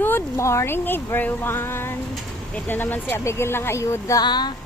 Good morning everyone. Dito naman si Abigail ng ayuda.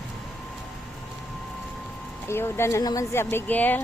Ayuda na naman si Abigail.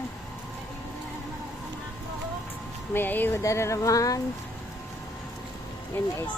May ayuda na naman. Yan guys.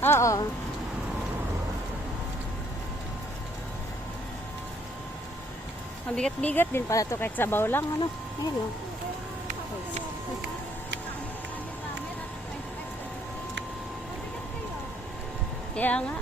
Oo. Mabigat-bigat din pala to kahit sabaw lang. Ano? Ayan o. Kaya nga.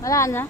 Wala na?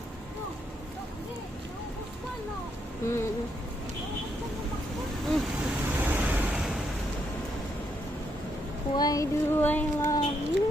Why do I love you?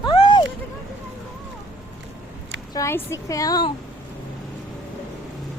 Ay! Tricycle.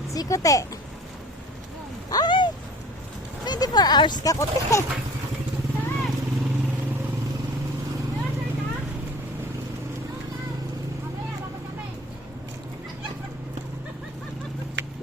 Sikote. Ay! 24 hours ka kote.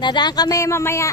Dadaan kami mamaya.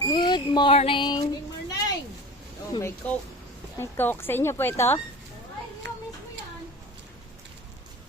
Good morning. Good morning. Oh, may coke. May coke sa inyo po ito? Ay, hindi mo mismo yan.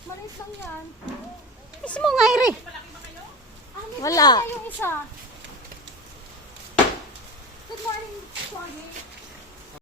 Malis lang yan. Mismo nga iri. May Wala. pala yung isa. Good morning, Swami.